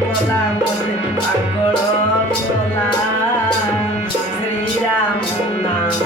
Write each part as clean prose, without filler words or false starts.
କଲା ମୋତେ ପାଗଳ କଲା ଶ୍ରୀରାମ ନାମ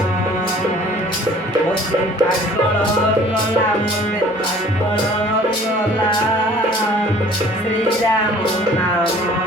ମୋତେ ପାଗଳ କଲା ମୋତେ ପାଗଳ କଲା ଶ୍ରୀରାମ ନାମ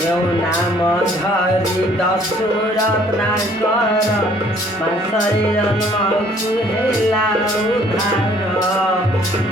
ଯେଉଁ ନାମ ଧରି ଦଶୁର ତାଙ୍କର ମାସରେ ଜନ୍ମକୁ ହେଲା ଉଦ୍ଧାର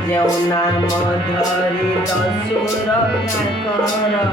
ଯେଉଁ ନାମ ଧରି ଦଶୁର ତାଙ୍କର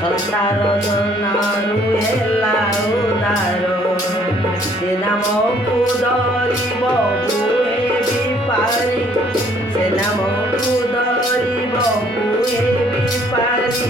ସଂସାର ଜନ୍ମରୁ ହେଲା ଉଦ୍ଧାର ସେ ନାମକୁ ଧରିବ ହୁଏ ବିପାରି ସେ ନାମକୁ ଧରିବ ହୁଏ ବିପାରି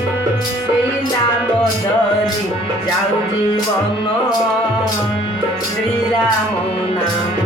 ସେଇ ନାମ ଧରି ଯାଉ ଜୀବନ ଶ୍ରୀରାମ ନାମ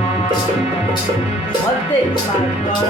ମୋତେ ପାଗଳ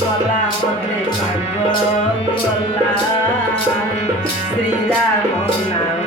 କଲା ମୋତେ ପାଗଳ କଲା ଶ୍ରୀରାମ ନାମ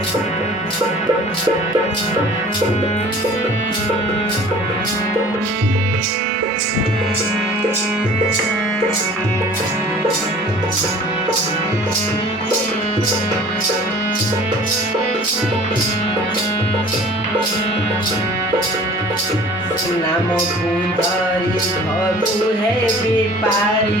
ନାମକୁ ଧରି ଘରୁ ହେବି ପାରି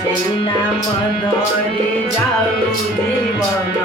ସେଇ ନାମ ଧରି ଯାଉ ଜୀବନ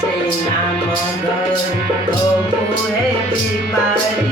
ସେଇ ନାମ ଧରି ଘରୁ ହେବି ପାରି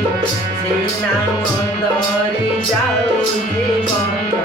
ସେଇ ନାମ ଧରି ଯାଉ ଜୀବନ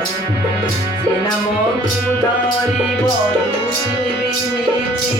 ସେ ନାମକୁ ଧରିବ ରୁଚିବିନୀତି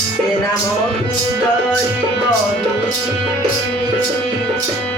ସେ ନାମକୁ ଧରିବ ରୁଚିବିନୀତି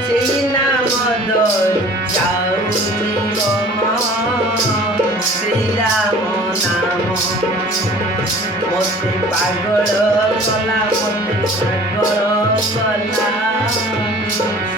ସେଇ ନାମ ଧରି ଯାଉ ଜୀବନ ଶ୍ରୀରାମ ନାମ ମୋତେ ପାଗଳ କଲା ମୋତେ ପାଗଳ କଲା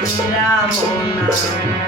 ଶ୍ରୀରାମ ନାମ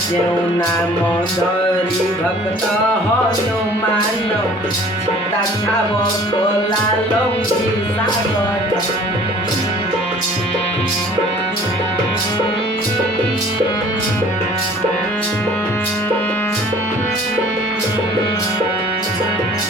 ଯେଉଁ ନାମ ଧରି ଭକ୍ତ ହନୁମାନ ସୀତା ଠାବ କଲା ଲଙ୍କି ସାଗର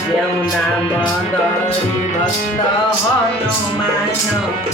ଯେଉଁ ନାମ ଧରି ଭକ୍ତ ହନୁମାନ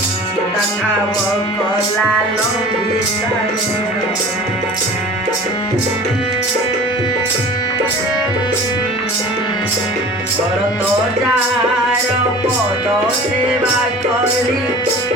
ସୀତା ଠାବ କଲା ଲଙ୍କି ସାଗର ଭରତ ଯାର ପଦ ସେବା କରି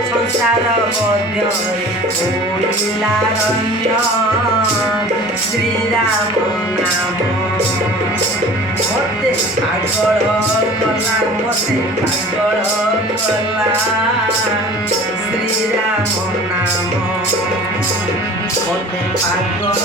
ସଂସାର ମଧ୍ୟରେ ଓଡ଼ିଲା ରଞ୍ଜ ଶ୍ରୀରାମ ନାମ ମୋତେ ପାଗଳ କଲା ମୋତେ ପାଗଳ କଲା ଶ୍ରୀରାମ ନାମ ମୋତେ ପାଗଳ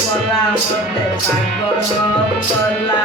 କଲା ମୋତେ ପାଗଳ କଲା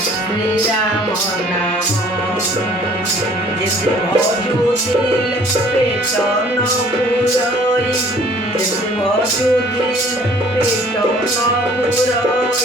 ଶ୍ରୀରାମ ନାମ ଯେତେ ଭଜୁଥିଲେ ପେଟ ନ ପୁରଇ ଯେତେ ଭଜୁଥିଲେ ପେଟ ନ ପୁରଇ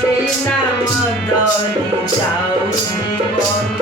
ସେଇ ନାମ ଧରି ଯାଉ ଜୀବନ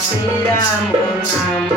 ଶ୍ରୀରାମ ନାମ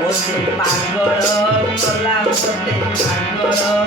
ମୋତେ ପାଗଳ କଲା ମୋତେ ପାଗଳ